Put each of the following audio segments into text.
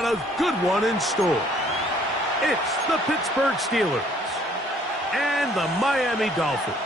got a good one in store. It's the Pittsburgh Steelers and the Miami Dolphins.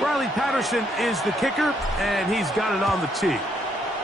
Riley Patterson is the kicker, and he's got it on the tee.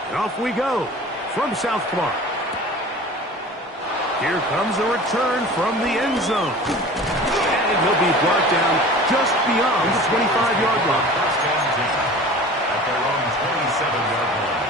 And off we go from South Clark. Here comes a return from the end zone. And he'll be brought down just beyond the 25-yard line. First and 10 at their own 27-yard line.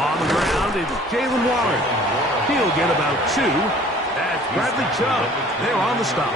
On the ground, it's Jalen Warren. He'll get about 2. That's Bradley Chubb. They're on the stop.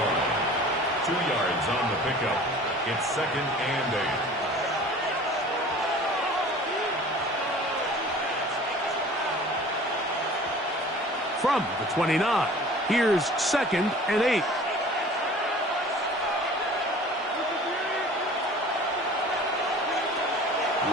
2 yards on the pickup. It's 2nd and 8. From the 29, here's 2nd and 8.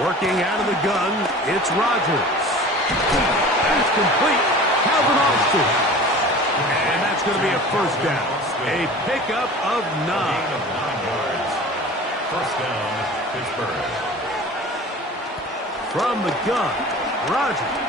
Working out of the gun, it's Rodgers. That's complete. Calvin Austin. And that's going to be a first down. A pickup of 9. Gain of 9 yards. First down, Pittsburgh. From the gun, Rodgers.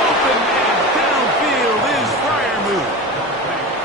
Open and downfield is Freiermuth.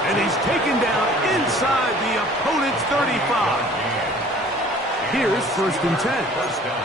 And he's taken down inside the opponent's 35. Here's 1st and 10. First down.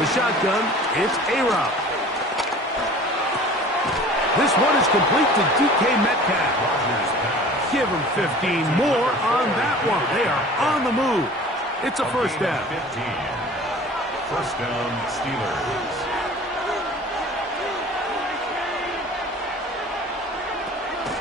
The shotgun, it's A-Rob. This one is complete to DK Metcalf. Give him 15 more on that one. They are on the move. It's a first down. 15. First down, Steelers.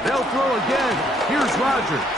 They'll throw again. Here's Rodgers.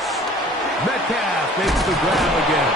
Metcalf makes the grab again.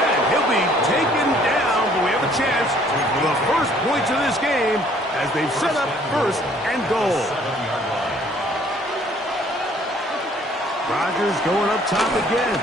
And he'll be taken down, but we have a chance for the first points of this game as they've set up 1st and goal. 7-yard line. Rodgers going up top again.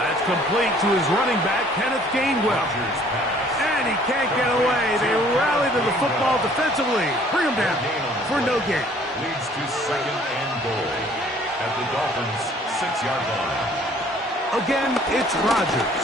That's complete to his running back, Kenneth Gainwell. And he can't get away. They rally to the football defensively. Bring him down for no gain. Leads to 2nd and goal at the Dolphins' 6-yard line. Again, it's Rodgers.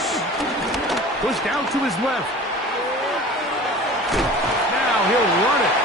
Pushed out to his left. Now he'll run it.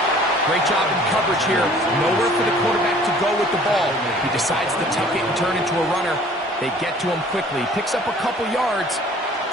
Great job in coverage here. Nowhere for the quarterback to go with the ball. He decides to tuck it and turn into a runner. They get to him quickly. Picks up a couple yards,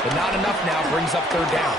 but not enough now. Brings up 3rd down.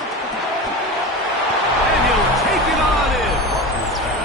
And he'll take it on in.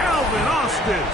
Calvin Austin.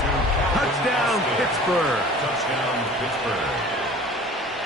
Touchdown, Pittsburgh. Touchdown, Pittsburgh.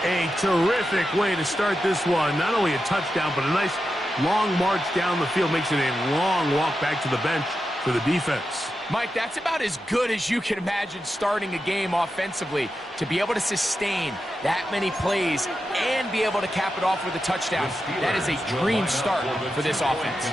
A terrific way to start this one. Not only a touchdown, but a nice long march down the field. Makes it a long walk back to the bench for the defense. Mike, that's about as good as you can imagine starting a game offensively. To be able to sustain that many plays and be able to cap it off with a touchdown, that is a dream start for this offense.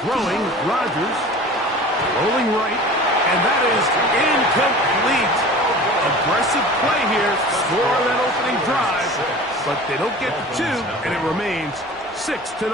Throwing, Rodgers. Rolling right, and that is incomplete. Aggressive play here, score on that opening drive, but they don't get the 2, and it remains 6-0.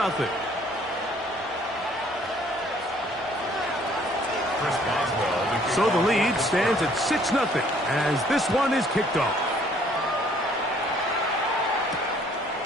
So the lead stands at 6-0 as this one is kicked off.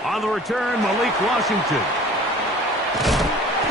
On the return, Malik Washington.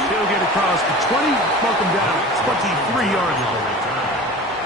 He'll get across the 20, mark him down at 23-yard line.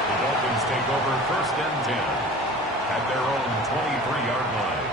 The Dolphins take over 1st and 10 at their own 23-yard line.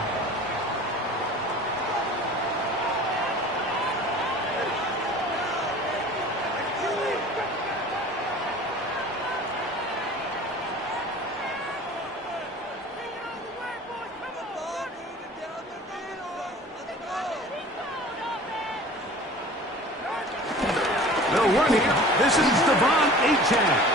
They'll run here. This is Devon Achane.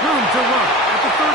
Room to run at the 35.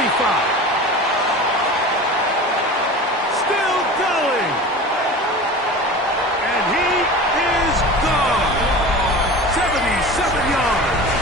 Still going. And he is gone. 77 yards.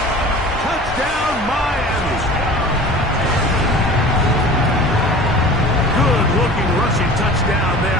Touchdown, Miami. Good-looking rushing touchdown there.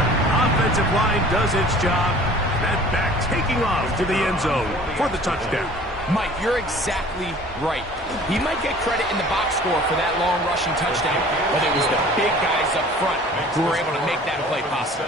does its job. That back taking off to the end zone for the touchdown. Mike, you're exactly right. He might get credit in the box score for that long rushing touchdown, but it was the big guys up front who were able to make that play possible.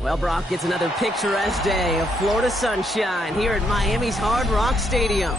Well, Brock, it's another picturesque day of Florida sunshine here at Miami's Hard Rock Stadium.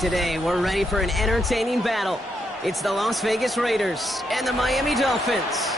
Today, we're ready for an entertaining battle. It's the Las Vegas Raiders and the Miami Dolphins.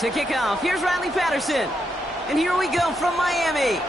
To kick off, here's Riley Patterson. And here we go from Miami.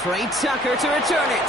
Trey Tucker to return it.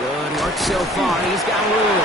Good work so far. He's got room.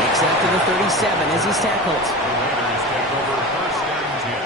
Makes it up to the 37 as he's tackled. The Raiders take over first and 10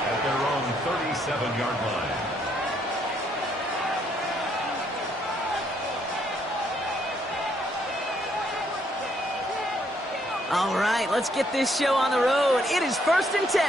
at their own 37-yard line. All right, let's get this show on the road. It is first and 10.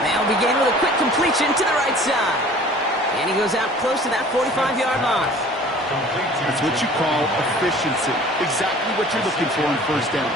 They'll begin with a quick completion to the right side. And he goes out close to that 45-yard line. That's what you call efficiency. Exactly what you're looking for in first down.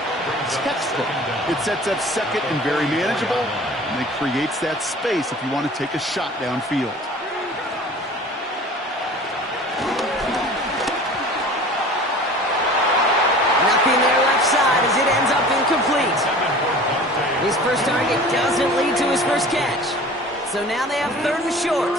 Textbook. It sets up second and very manageable, and it creates that space if you want to take a shot downfield. Nothing there left side as it ends up incomplete. His first target doesn't lead to his first catch. So now they have third and short.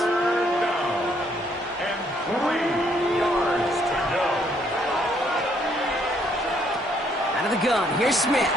Out of the gun, here's Smith.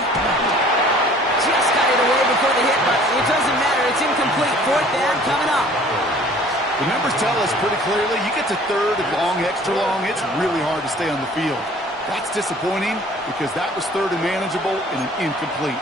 Just got it away before the hit, but it doesn't matter. It's incomplete. Fourth down coming up. The numbers tell us pretty clearly, you get to third and long, extra long, it's really hard to stay on the field. That's disappointing because that was third and manageable and an incomplete.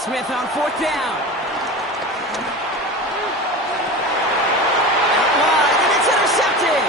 Smith on fourth down. Out wide, and it's intercepted.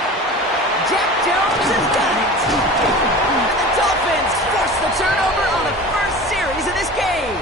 Jack Jones has got it. And the Dolphins force the turnover on the first series of this game.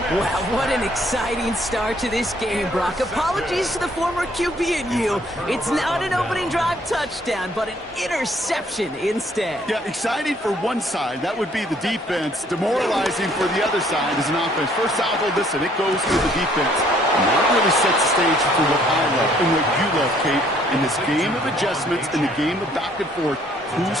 Wow, what an exciting start to this game, Brock. Apologies to the former QB in you. It's not an opening drive touchdown, but an interception instead. Yeah, exciting for one side. That would be the defense. Demoralizing for the other side as an offense. First salvo, listen, it goes through the defense. And that really sets the stage for what I love and what you love, Kate. In this game of adjustments, in the game of back and forth, who's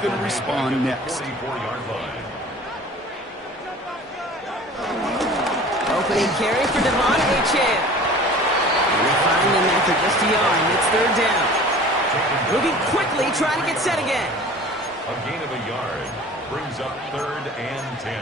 going to respond next? Opening carry for Devon Achane. And they find him after just a yard. It's third down. Moving quickly, trying to get set again. A gain of a yard brings up third and 10.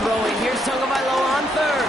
Throwing, here's Tagovailoa on third.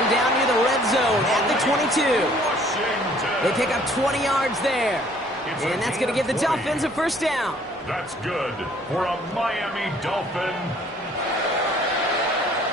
him down near the red zone at the 22. They pick up 20 yards there. And that's going to give the Dolphins a first down. That's good for a Miami Dolphin.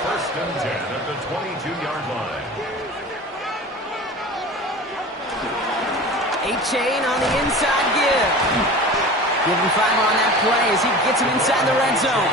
First and 10 at the 22-yard line. A-Chain on the inside give. Give him 5 on that play as he gets him inside the red zone.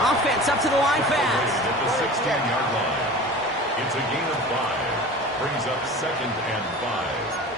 Offense up to the line fast. At the 16-yard line. It's a gain of 5. Brings up second and 5.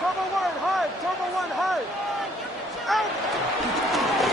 Turbo one hard. Out.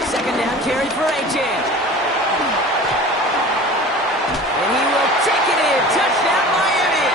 Second down carry for A-Chain. And he will take it in. Touchdown, Miami.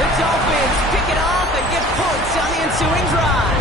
The Dolphins pick it off and get points on the ensuing drive.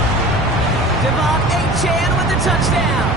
Devon A-Chain with the touchdown.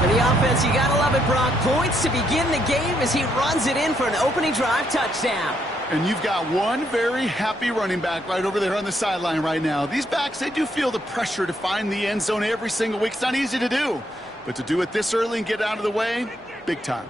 For the offense, you gotta love it, Brock. Points to begin the game as he runs it in for an opening drive touchdown. And you've got one very happy running back right over there on the sideline right now. These backs, they do feel the pressure to find the end zone every single week. It's not easy to do. But to do it this early and get out of the way, big time.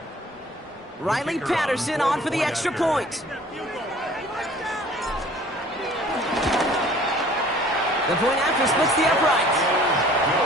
Riley Patterson on for the extra point. The point after splits the uprights.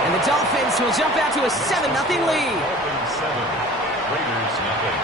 And the Dolphins will jump out to a 7-0 lead. Dolphins 7, Raiders nothing.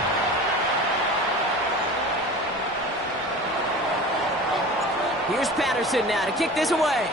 Here's Patterson now to kick this away.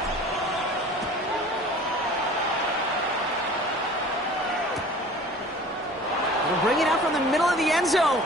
He'll bring it out from the middle of the end zone.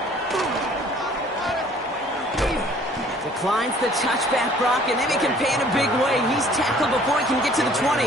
Declines the touchback, Brock, and then he can pay in a big way. He's tackled before he can get to the 20.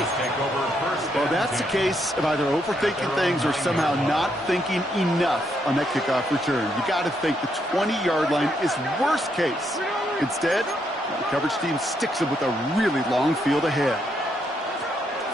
Well, that's a case of either overthinking things or somehow not thinking enough on that kickoff return. You got to think the 20-yard line is worst case. Instead, the coverage team sticks him with a really long field ahead.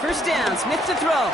First down, Smith to throw.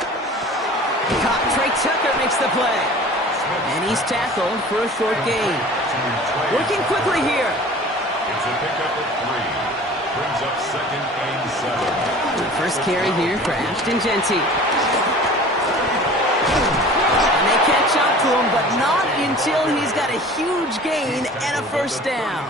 Caught, Trey Tucker makes the play. And he's tackled for a short gain. Working quickly here. It's a pickup of 3. Brings up second and 7. First carry here for Ashton Genty. And they catch up to him, but not until he's got a huge gain and a first down.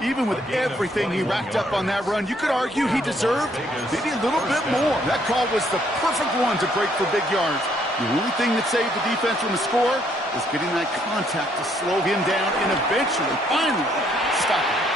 Even with everything he racked up on that run, you could argue he deserved maybe a little bit more. That call was the perfect one to break for big yards. The only thing that saved the defense from the score was getting that contact to slow him down and eventually, finally, stop him.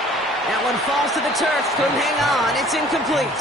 That one falls to the turf. Couldn't hang on. It's incomplete.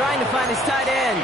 Trying to find his tight end.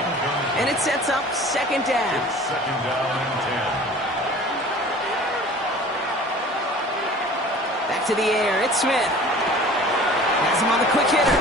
And it sets up second down. It's second down and 10. Back to the air. It's Smith. Has him on the quick hitter.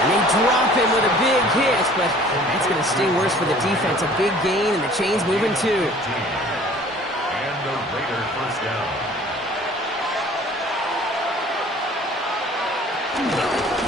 And they drop him with a big hit, but that's going to sting worse for the defense. A big gain, and the chain's moving too. And the Raider first down.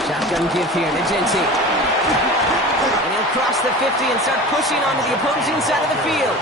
Shotgun give here to Genty. And he'll cross the 50 and start pushing onto the opposing side of the field.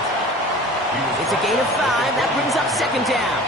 It's a gain of 5. That brings up second down.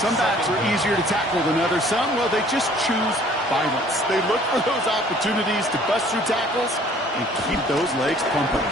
Some backs are easier to tackle than others. Some, well, they just choose violence. They look for those opportunities to bust through tackles and keep those legs pumping.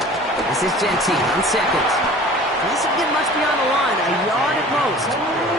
This is Genty on second. He doesn't get much beyond the line, a yard at most.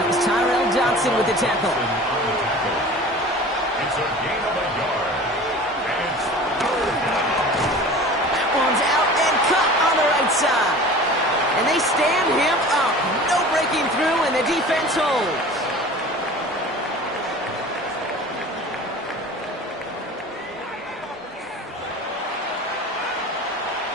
It was Tyrell Johnson with the tackle. It's a gain of a yard. And it's third down. That one's out and cut on the right side. And they stand him up. No breaking through, and the defense holds.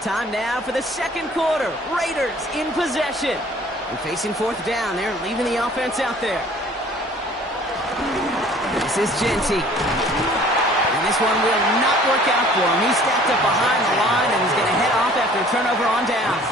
Time now for the second quarter. Raiders in possession. And facing fourth down, they're leaving the offense out there. This is Genty. And this one will not work out for him. He's stacked up behind the line and he's going to head off after a turnover on downs.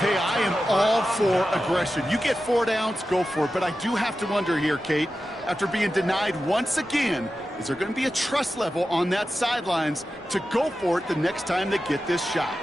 Hey, I am all for aggression. You get 4 downs, go for it. But I do have to wonder here, Kate, after being denied once again, is there going to be a trust level on that sidelines to go for it the next time they get this shot?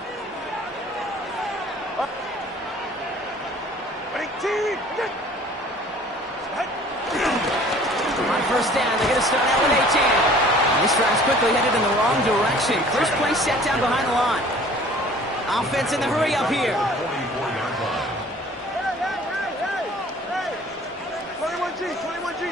On first down, they're going to start out with A-Chan. This drive's quickly headed in the wrong direction. First play set down behind the line. Offense in the hurry up here. 44-yard line. Hey! 21G.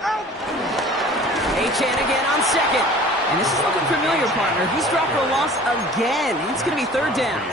Out! A-Chan again on second. And this is looking familiar, partner. He's dropped for a loss again. It's going to be third down.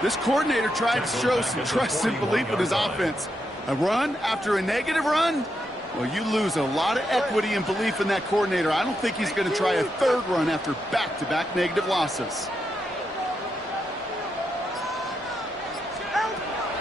This coordinator tried to show some trust and belief in his offense. A run after a negative run? Well, you lose a lot of equity and belief in that coordinator. I don't think he's going to try a third run after back-to-back negative losses.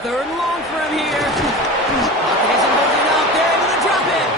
Third and long for him here. Offense isn't holding up. They're able to drop it.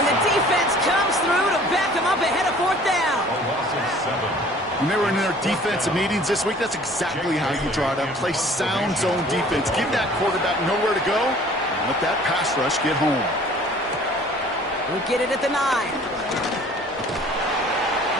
And the defense comes through to back him up ahead of fourth down. A loss of 7. When they were in their defensive meetings this week, that's exactly how you draw it up. Play sound zone defense. Give that quarterback nowhere to go, and let that pass rush get home. We'll get it at the 9.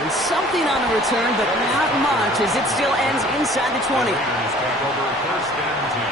And something on the return, but not much, as it still ends inside the 20. Raiders take over first and 10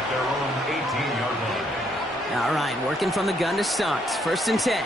at their own 18-yard line. All right, working from the gun to start. First and 10.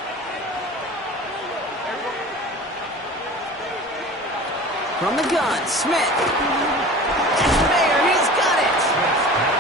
From the gun, Smith. That's Mayer, he's got it.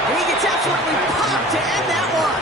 And he gets absolutely popped to end that one.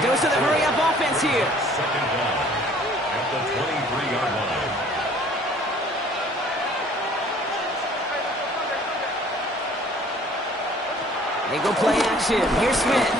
It goes to the hurry-up offense here. Second down at the 23-yard line. They go play action. Here's Smith.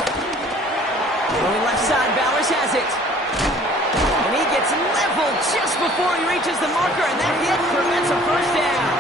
Going left side, Bowers has it. And he gets leveled just before he reaches the marker, and that hit prevents a first down.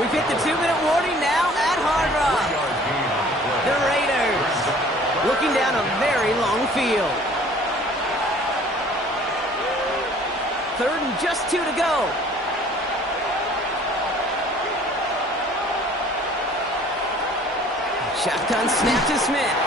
We've hit the 2-minute warning now at Hard Rock. The Raiders looking down a very long field. Third and just 2 to go. Shotgun snap to Smith.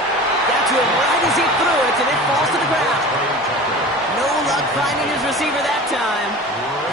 Got to him right as he threw it, and it falls to the ground. No luck finding his receiver that time.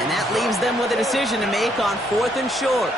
And that leaves them with a decision to make on 4th and short.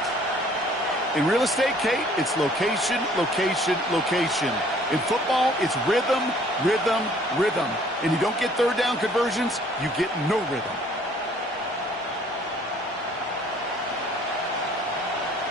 In real estate, Kate, it's location, location, location. In football, it's rhythm, rhythm, rhythm. And you don't get third down conversions, you get no rhythm.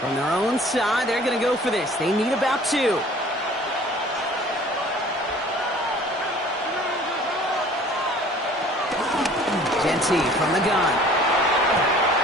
From their own side, they're going to go for this. They need about 2. Genty from the gun.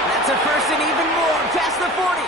That's a first and even more past the 40.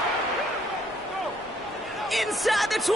Inside the 20.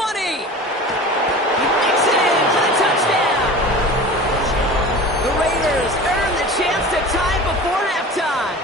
He makes it in for the touchdown. The Raiders earn the chance to tie before halftime.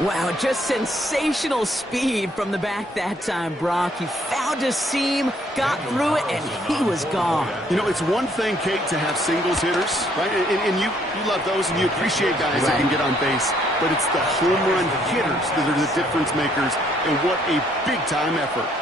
Wow, just sensational speed from the back that time, Brock. He found a seam, got through it, and he was gone. You know, it's one thing, Kate, to have singles hitters, right? And you love those, and you appreciate guys that can get on base. But it's the home run hitters that are the difference makers, and what a big-time effort.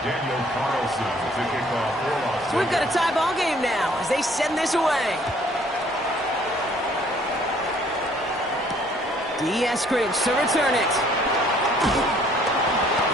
Daniel Carlson to kick off for Las Vegas. So we've got a tie ball game now as they send this away. Eskridge to return it.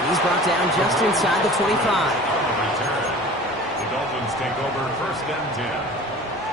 He's brought down just inside the 25. The Dolphins take over first and 10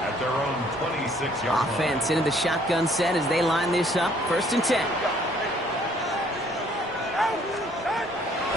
at their own 26-yard line. Offense into the shotgun set as they line this up. First and 10.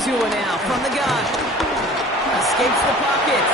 Tua now from the gun. Escapes the pocket.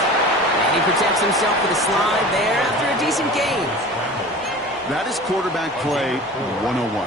And he protects himself with a slide there after a decent gain. That is quarterback play 101.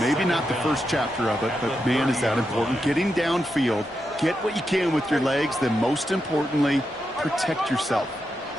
Maybe not the first chapter of it, but man, is that important. Getting downfield, get what you can with your legs, then most importantly, protect yourself.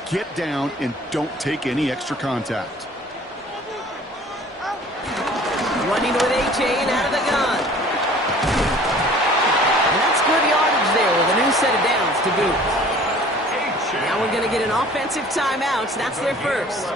Get down and don't take any extra contact. Running with A-Chain out of the gun. And that's good yardage there with a new set of downs to boot. Now we're going to get an offensive timeout, so that's their first.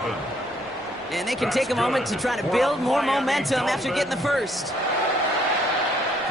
And they can take a moment to try to build more momentum after getting the first.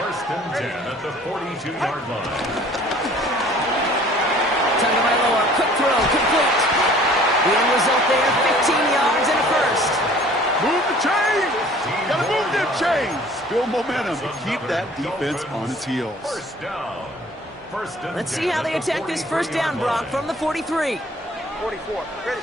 First and 10 at the 42-yard line. Tagovailoa, quick throw, complete. The end result there, 15 yards and a first. Move the chains! Gotta move them chains! Build momentum to keep that defense on its heels. First down. Let's see how they attack this first down, Brock, from the 43. 44. Ready.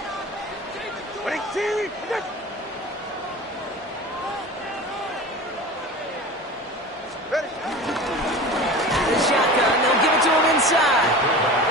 Ready, team. Ready. The shotgun, they'll give it to him inside.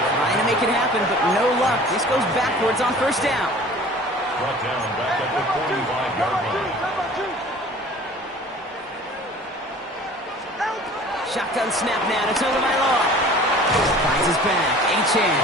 Trying to make it happen, but no luck. This goes backwards on first down. Brought down back at the 45-yard line. Shotgun snap now to Tagovailoa. Finds his back. A-Chan.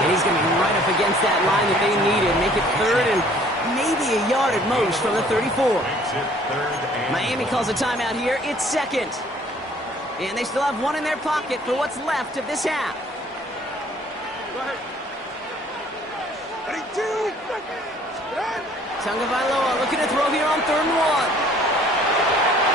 And he's going to be right up against that line that they needed. Make it third and maybe a yard at most from the 34. Miami calls a timeout here. It's second. And they still have one in their pocket for what's left of this half. Ready, team. Tagovailoa looking to throw here on 3rd and 1.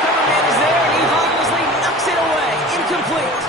Coverman is there, and he harmlessly knocks it away. Incomplete.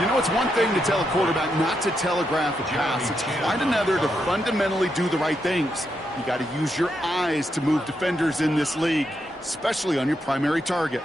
You know, it's one thing to tell a quarterback not to telegraph a pass. It's quite another to fundamentally do the right things. You got to use your eyes to move defenders in this league, especially on your primary target.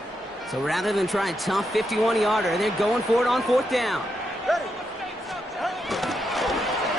So rather than try a tough 51-yarder, they're going for it on 4th down.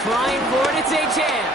Trying for it, it's A-Chan.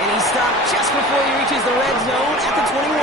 And he's stopped just before he reaches the red zone at the 21.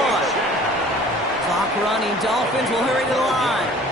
Clock running, Dolphins will hurry to the line.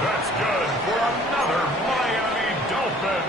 That's good for another Miami Dolphin.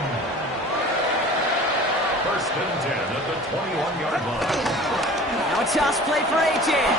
1st and 10 at the 21-yard line. Now a toss play for A-Chan.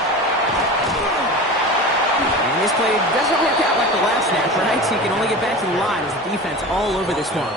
And this play doesn't work out like the last snap, right? So you can only get back to the line as the defense all over this one.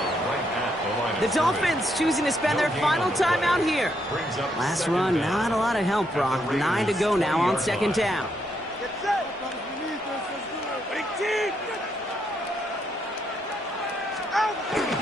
The Dolphins choosing to spend their final time out here. Last run, not a lot of help, Brock. 9 to go now on 2nd down. Get set. Ready, team.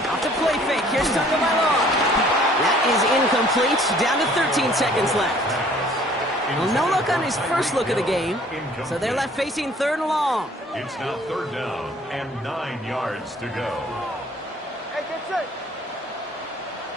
Off the play fake. Here's Tagovailoa. That is incomplete. Down to 13 seconds left. Well, no luck on his first look of the game, so they're left facing 3rd and long. It's now 3rd down and 9 yards to go. Hey, get set.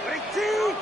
Ready, team.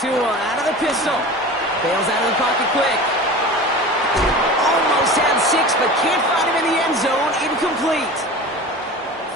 Tua out of the pistol. Bails out of the pocket quick. Almost had 6, but can't find him in the end zone. Incomplete.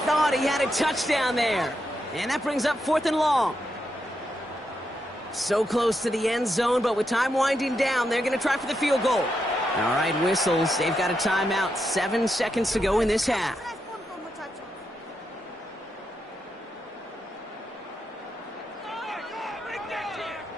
Thought he had a touchdown there. And that brings up 4th and long. So close to the end zone, but with time winding down, they're going to try for the field goal. All right, whistles. They've got a timeout. 7 seconds to go in this half.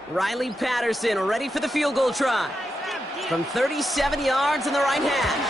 Riley Patterson ready for the field goal try. From 37 yards in the right hash.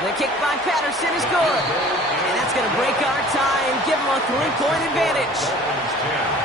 The kick by Patterson is good. And that's going to break our tie and give them a 3-point advantage.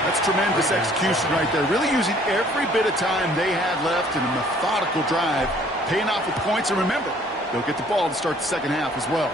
That's tremendous execution right there. Really using every bit of time they had left in a methodical drive, paying off with points. And remember, they'll get the ball to start the second half as well.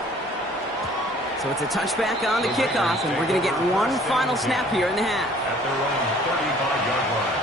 So it's a touchback on the kickoff, and we're going to get one final snap here in the half. At their own 35-yard line.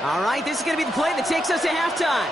All right, this is going to be the play that takes us to halftime.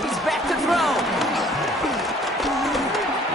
He's back to throw.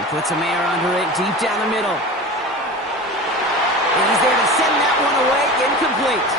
He puts a air under it deep down the middle. And he's there to send that one away, incomplete.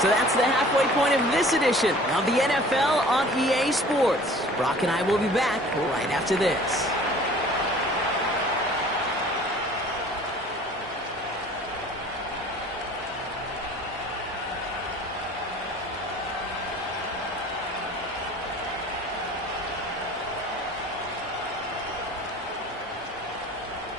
So that's the halfway point of this edition of the NFL on EA Sports. Brock and I will be back right after this.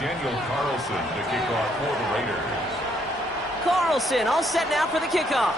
Daniel Carlson to kick off for the Raiders. Carlson all set now for the kickoff.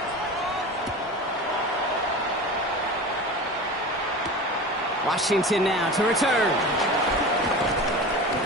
Washington now to return.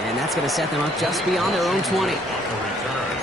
And that's going to set them up just beyond their own 20. On the return,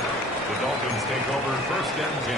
the Dolphins take over 1st and 10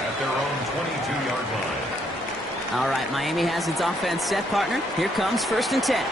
at their own 22-yard line. All right, Miami has its offense set, partner. Here comes 1st and 10.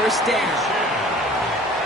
first down.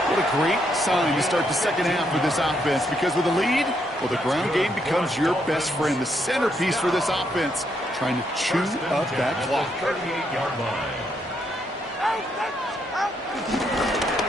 What a great sign to start the second half for this offense, because with a lead, well, the ground game becomes your best friend, the centerpiece for this offense, trying to chew up that clock. 38-yard line.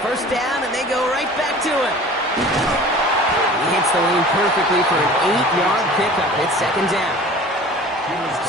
First down, and they go right back to it. He hits the lane perfectly for an 8-yard pickup. It's second down.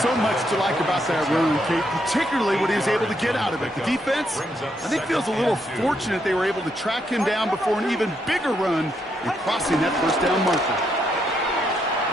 So much to like about that run, Kate, particularly what he was able to get out of it. The defense, I think, feels a little fortunate they were able to track him down before an even bigger run and crossing that first down marker.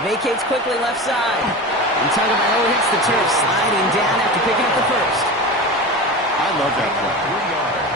Vacates quickly left side. And Tagovailoa hits the turf, sliding down after picking up the first. I love that play.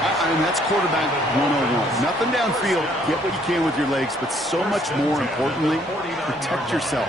I mean, that's quarterback 101. Nothing downfield, get what you can with your legs, but so much more importantly, protect yourself.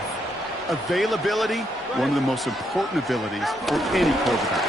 Availability, one of the most important abilities for any quarterback.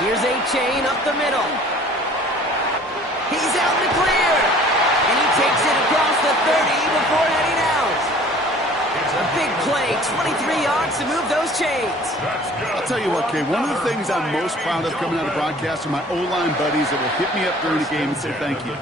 Here's a chain up the middle. He's out in the clear. And he takes it across the 30 before heading out. A big play, 23 yards to move those chains. I'll tell you what, Kay, one of the things I'm most proud of coming out of broadcast are my O-line buddies that will hit me up during the game and say thank you.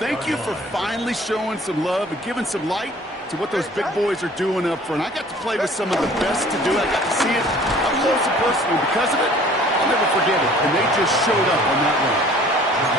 Thank you for finally showing some love and giving some light to what those big boys are doing up front. I got to play with some of the best to do it. I got to see it up close and personal. Because of it, I'll never forget it. And they just showed up on that run.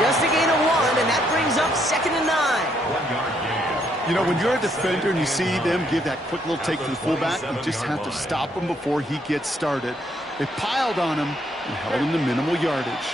Just a gain of 1, and that brings up 2nd and 9. 1-yard gain. You know, when you're a defender and you see them give that quick little take to the fullback, you just have to stop him before he gets started. They piled on him and held him to minimal yardage.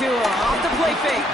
Tua off the play fake.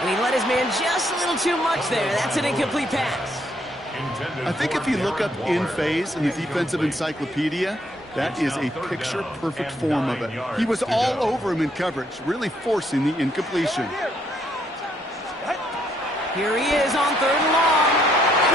And he let his man just a little too much there. That's an incomplete pass. I think if you look up in phase in the defensive encyclopedia, that is a picture-perfect form of it. He was all over him in coverage, really forcing the incompletion. Here he is on 3rd and long.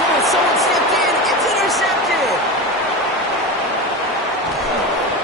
Oh, someone stepped in. It's intercepted.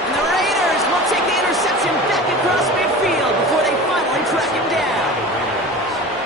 And the Raiders will take the interception back across midfield before they finally track him down.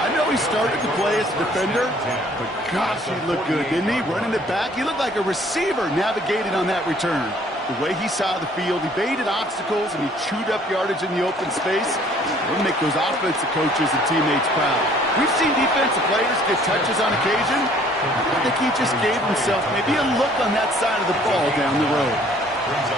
I know he started to play as a defender, but gosh, he looked good, didn't he? Running it back, he looked like a receiver navigating on that return. The way he saw the field, he baited obstacles, and he chewed up yardage in the open space. It'll make those offensive coaches and teammates proud. We've seen defensive players get touches on occasion. I think he just gave himself maybe a look on that side of the ball down the road.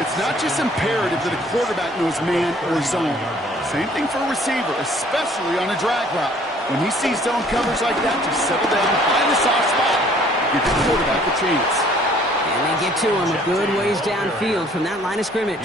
It's not just imperative that a quarterback knows man or zone. Same thing for a receiver, especially on a drag route. When he sees zone coverage like that, just settle down, find a soft spot, give the quarterback a chance. And they get to him a good ways downfield from that line of scrimmage.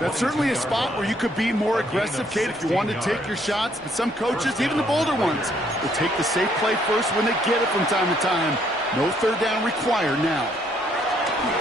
That's certainly a spot where you could be more aggressive, Kate, if you want to take your shots. But some coaches, even the bolder ones, will take the safe play first when they get it from time to time. No 3rd down required now.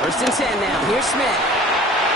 1st and 10 now. Here's Smith.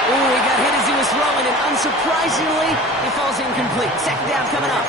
Ooh, he got hit as he was throwing, and unsurprisingly, he falls incomplete. 2nd down coming up.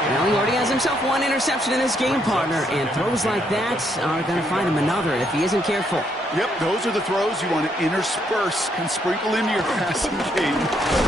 Well, he already has himself 1 interception in this game, partner, and throws like that are going to find him another if he isn't careful. Yep, those are the throws you want to intersperse and sprinkle into your passing game.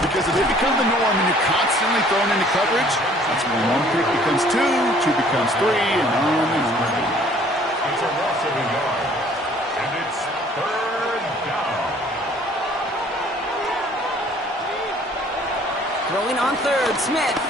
Because if they become the norm and you're constantly thrown into coverage, that's when 1 pick becomes 2, 2 becomes 3, and on and on. It's a loss of a yard, and it's 3rd down. Throwing on 3rd, Smith.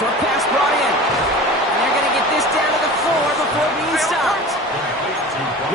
Short pass brought in. And they're going to get this down to the 4 before being stopped.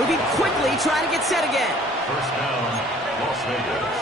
Moving quickly, trying to get set again. First down, Las Vegas.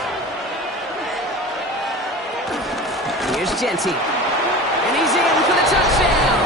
Here's Genty. And he's in for the touchdown.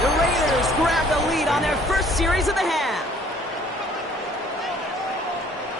The Raiders grab the lead on their first series of the half.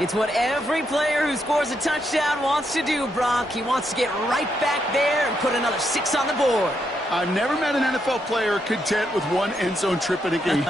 It's what every player who scores a touchdown wants to do, Brock. He wants to get right back there and put another 6 on the board. I've never met an NFL player content with 1 end zone trip in a game.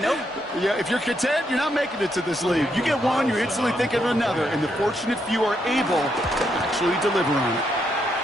Nope. Yeah, if you're content, you're not making it to this league. You get 1, you're instantly thinking of another, and the fortunate few are able to actually deliver on it.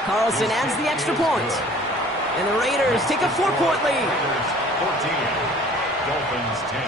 Carlson adds the extra point. And the Raiders take a 4-point lead. 14, Dolphins 10.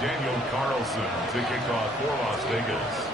Daniel Carlson to kick off for Las Vegas.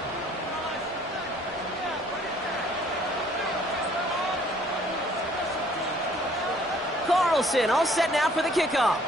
Carlson all set now for the kickoff.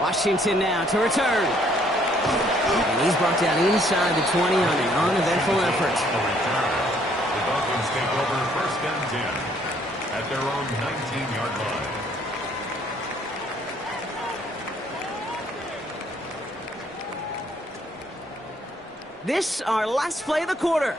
Washington now to return. And he's brought down inside the 20 on an uneventful effort. The return. The Dolphins take over 1st and 10 at their own 19-yard line. This our last play of the quarter.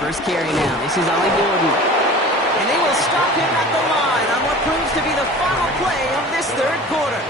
First carry now. This is Ollie Gordon. And they will stop him at the line on what proves to be the final play of this 3rd quarter.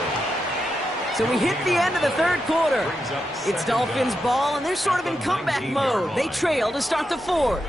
So we hit the end of the 3rd quarter. It's Dolphins ball, and they're sort of in comeback mode. They trail to start the 4th.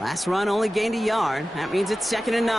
Last run only gained a yard. That means it's 2nd and 9. All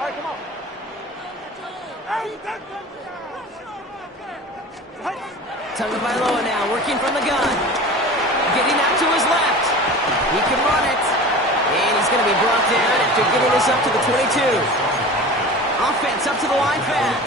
right, come on. Tagovailoa now working from the gun. Getting out to his left. He can run it. And he's going to be brought down after getting this up to the 22. Offense up to the line fast.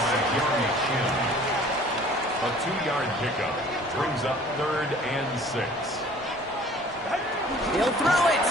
A 2-yard pickup brings up 3rd and 6. He'll throw it.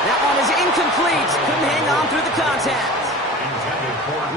That one is incomplete. Couldn't hang on through the contact.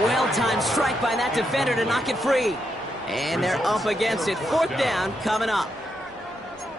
Well-timed strike by that defender to knock it free. And they're up against it. 4th down coming up.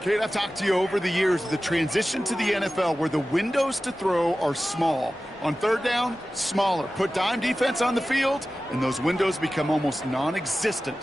Kate, I've talked to you over the years, the transition to the NFL where the windows to throw are small. On 3rd down, smaller. Put dime defense on the field, and those windows become almost non-existent.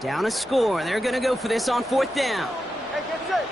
Down a score. They're going to go for this on 4th down. Hey, get set.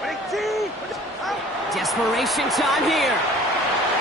18. Desperation time here.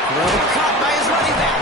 Throw caught by his running back.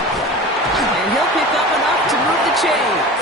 And he'll pick up enough to move the chains.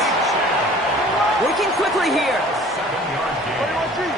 Working quickly here. 7-yard gain.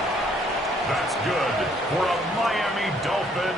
That's good for a Miami Dolphin.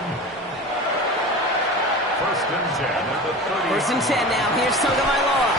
1st and 10 at the 30. 1st and 10 now. Here's Tagovailoa.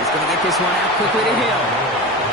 He's going to get this one out quickly to Hill.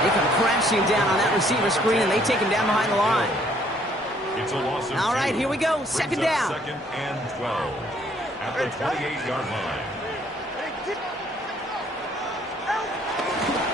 They come crashing down on that receiver screen, and they take him down behind the line. It's a loss of All right, 2. here we go. 2nd down. 2nd and 12 at the 28-yard line.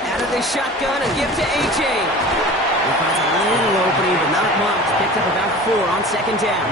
Out of the shotgun, a give to A.J. He finds a little opening, but not much. Picked up about 4 on 2nd down.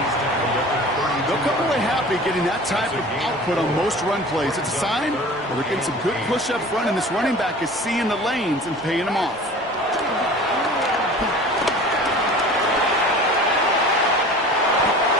They'll come away happy getting that type of output on most run plays. It's a sign that they're getting some good push up front, and this running back is seeing the lanes and paying them off.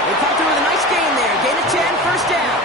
They come through with a nice gain there. Gain of 10, 1st down.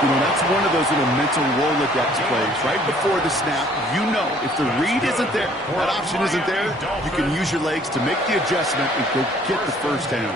You know, that's one of those little mental Rolodex plays. Right before the snap, you know if the read isn't there, that option isn't there, you can use your legs to make the adjustment and go get the 1st down.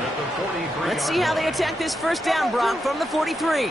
Let's see how they attack this 1st down, Brock, from the 43. A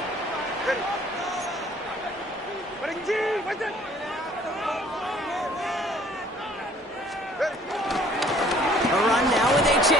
run now with A.J.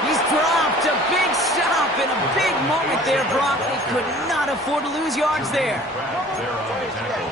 He's dropped a big stop and a big moment there, Brock. They could not afford to lose yards there. There on the tackle.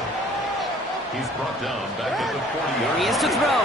He's brought down back at the 40. Here he is to throw.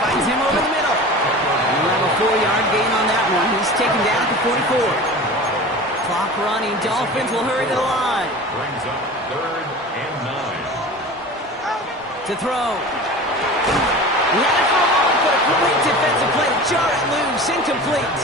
Finds him over the middle. He'll have a 4-yard gain on that one. He's taken down to 44. Clock running. Dolphins will hurry to the line. Brings up 3rd and 9. To throw. He had it for a moment, but a great defensive play to jar it loose. Incomplete.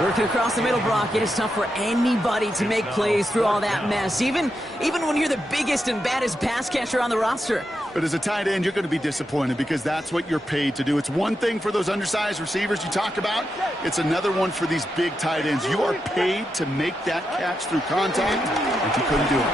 Working across the middle, Brock. It is tough for anybody to make plays through all that mess, even when you're the biggest and baddest pass catcher on the roster. But as a tight end, you're going to be disappointed because that's what you're paid to do. It's one thing for those undersized receivers you talk about. It's another one for these big tight ends. You are paid to make that catch through contact, and you couldn't do it.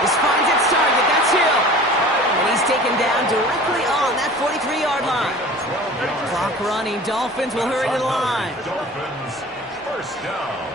This finds its target. That's Hill. And he's taken down directly on that 43-yard line. Clock running. Dolphins will hurry to the line. Dolphins, 1st down.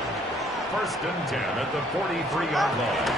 1st and 10 at the 43-yard line.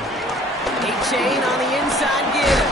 A-Chain on the inside give.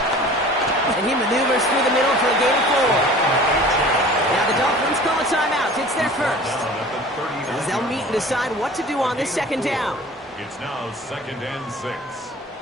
And he maneuvers through the middle for a gain of 4. Now the Dolphins call a timeout. It's their first. As they'll meet and decide what to do on this 2nd down. It's now 2nd and 6.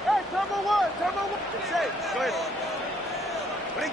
Hey, turbo one. Say, go ahead.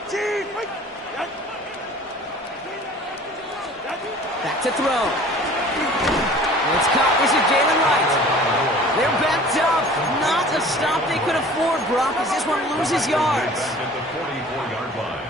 18. to throw. It's caught. This is Jalen Wright. They're backed up. Not a stop they could afford, Brock, as this one loses yards. Back at the 44-yard line.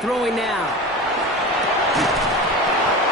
Throwing now.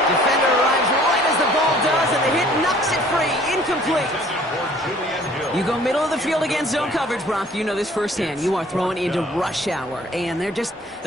Defender arrives right as the ball does, and the hit knocks it free. Incomplete. You go middle of the field against zone coverage, Brock. You know this firsthand. You are throwing into rush hour, and there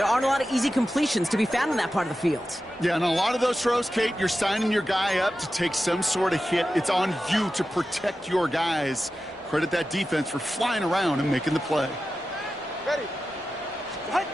aren't a lot of easy completions to be found in that part of the field. Yeah, and a lot of those throws, Kate, you're signing your guy up to take some sort of hit. It's on you to protect your guys. Credit that defense for flying around and making the play. Ready. What?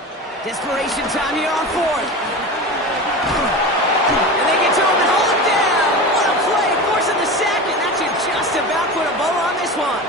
Desperation time here on fourth. And they get to him and hold him down. What a play, forcing the sack, and that should just about put a bow on this one.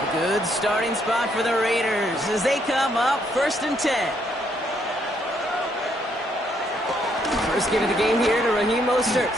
A good starting spot for the Raiders as they come up 1st and 10. First give of the game here to Raheem Mostert.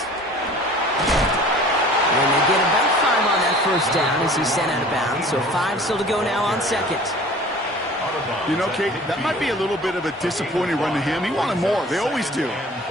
And they get about 5 on that first down as he's sent out of bounds. So 5 still to go now on second. You know, Kate, that might be a little bit of a disappointing run to him. He wanted more. They always do.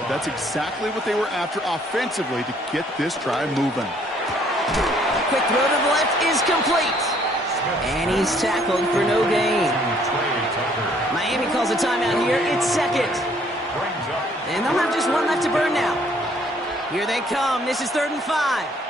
That's exactly what they were after offensively to get this drive moving. Quick throw to the left is complete. And he's tackled for no gain. Miami calls a timeout here. It's second. And they'll have just one left to burn now. Here they come. This is 3rd and 5.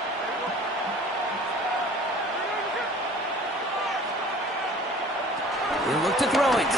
He'll look to throw it.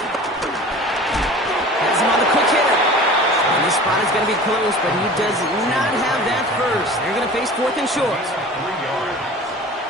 Has him on the quick hitter. And this spot is going to be close, but he does not have that first. They're going to face 4th and short. 3 yards.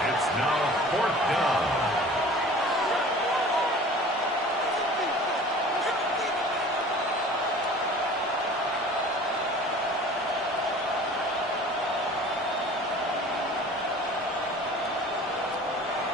It's now 4th down.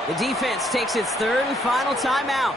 The defense takes its 3rd and final timeout.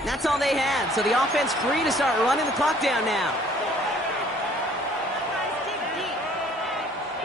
That's all they had, so the offense free to start running the clock down now.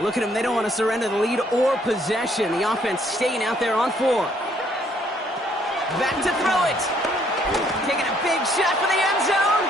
Look at them, they don't want to surrender the lead or possession. The offense staying out there on 4. Back to throw it. Taking a big shot for the end zone.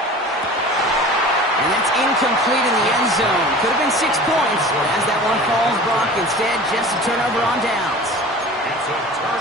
And that's incomplete in the end zone. Could have been 6 points, but as that one falls, Brock, instead just a turnover on downs.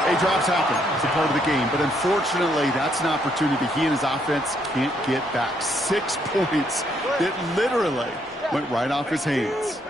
Hey, drops happen. It's a part of the game. But unfortunately, that's an opportunity he and his offense can't get back. 6 points that literally went right off his hands.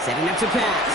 Setting up to pass.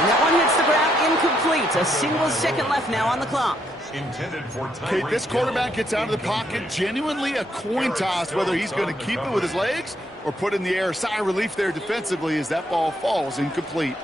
And that one hits the ground incomplete. A single second left now on the clock. Intended for Okay, this quarterback gets out of the pocket, genuinely a coin toss whether he's going to keep it with his legs or put it in the air. Sigh of relief there defensively as that ball falls incomplete.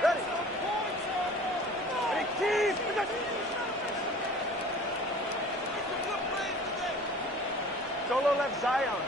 Ready. Ready, Solo left Zion.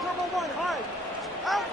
Turbo 1 high. Out.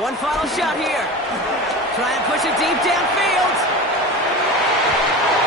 One final shot here. Try and push it deep downfield.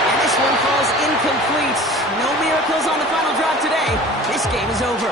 And this one falls incomplete. No miracles on the final drive today. This game is over.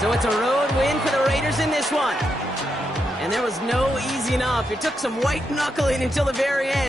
So it's a road win for the Raiders in this one. And there was no easing up. It took some white knuckling until the very end.